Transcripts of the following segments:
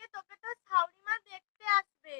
আজকে তোকে তো ছাউরি মা দেখতে আসবে।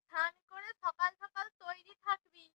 স্নান করে সকাল সকাল তৈরি থাকবি।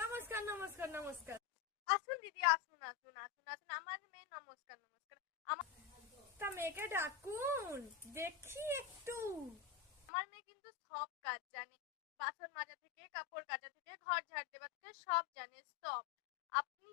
নমস্কার নমস্কার নমস্কার। আসুন দিদি, আসুন আসুন আসুন আসুন আমার মেয়ে, নমস্কার নমস্কার। তা মেয়েকে ডাকুন, দেখি একটু। আমার মেয়ে কিন্তু সব কাজ জানে, বাসন মাজা থেকে কাপড় কাচা থেকে ঘর ঝাড় দেওয়া থেকে সব জানে, সব। আপনি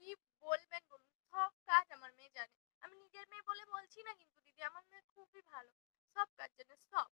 কি বলবেন বলুন, সব কাজ আমার মেয়ে জানে। আমি নিজের মেয়ে বলে বলছি না, কিন্তু দিদি আমার মেয়ে খুবই ভালো, সব কাজ জানে, সব।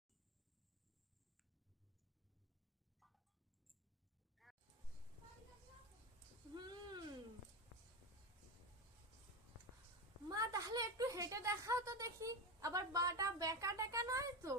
মা তাহলে একটু হেঁটে দেখাও তো দেখি, আবার বাটা বেকা টেকা নয় তো।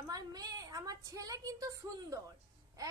আমার মেয়ে, আমার ছেলে কিন্তু সুন্দর,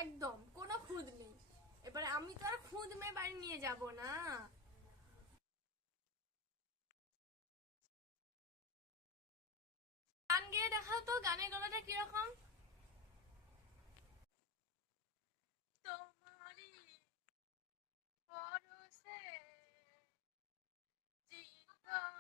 একদম কোনো খুঁত নেই। এবারে আমি তো আর খুঁত মেয়ে বাড়ি নিয়ে যাব না। গান গেয়ে দেখাও তো, গানের গলাটা কিরকম। তোমারই পরশে জীবন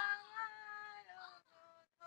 আরো ধন্য।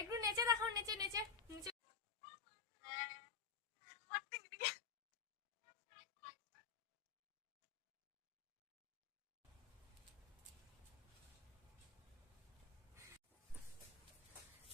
একটু নেচে দেখাও, নেচে নেচে নেচে। হ্যাঁ, অর্ধেক দিকে।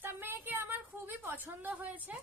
তা মেয়েকে আমার খুবই পছন্দ হয়েছে।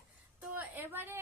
তো এবারে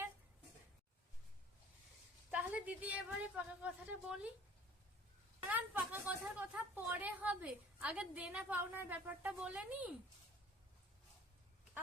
তাহলে দিদি এবারে পাকা কথাটা বলি। পাকা কথার কথা পরে হবে, আগে দেনা পাওনার ব্যাপারটা বলে নি।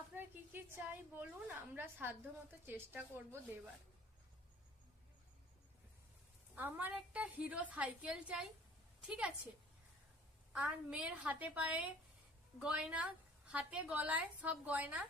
আপনার কি কি চাই বলুন, আমরা সাধ্য মতো চেষ্টা করব দেবার। আমার একটা হিরো সাইকেল চাই, ঠিক আছে। আর মেয়ের হাতে পায়ে গয়না, হাতে গলায় সব গয়না।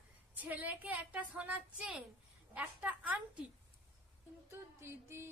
ছেলেকে একটা সোনার চেন, একটা আংটি। কিন্তু দিদি,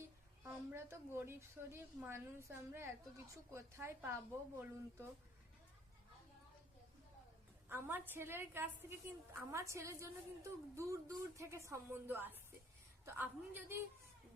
আমরা তো গরিব শরীফ মানুষ, আমরা এত কিছু কোথায় পাবো বলুন তো। আমার ছেলের কাছ থেকে কিন্তু, আমার ছেলের জন্য কিন্তু দূর দূর থেকে সম্বন্ধ আসছে। তো আপনি যদি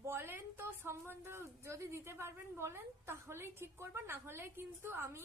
বলেন তো সম্বন্ধ যদি দিতে পারবেন বলেন, তাহলেই ঠিক করবো, না হলে কিন্তু আমি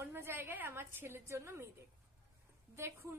অন্য জায়গায় আমার ছেলের জন্য মেয়ে দেখব। দেখুন,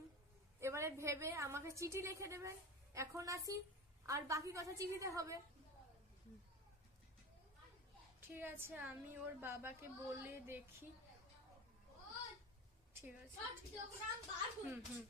এবারে ভেবে আমাকে চিঠি লিখে দেবেন। এখন আসি, আর বাকি কথা চিঠিতে হবে। ঠিক আছে, আমি ওর বাবাকে বলে দেখি। ঠিক আছে, ঠিক আছে। হুম হুম।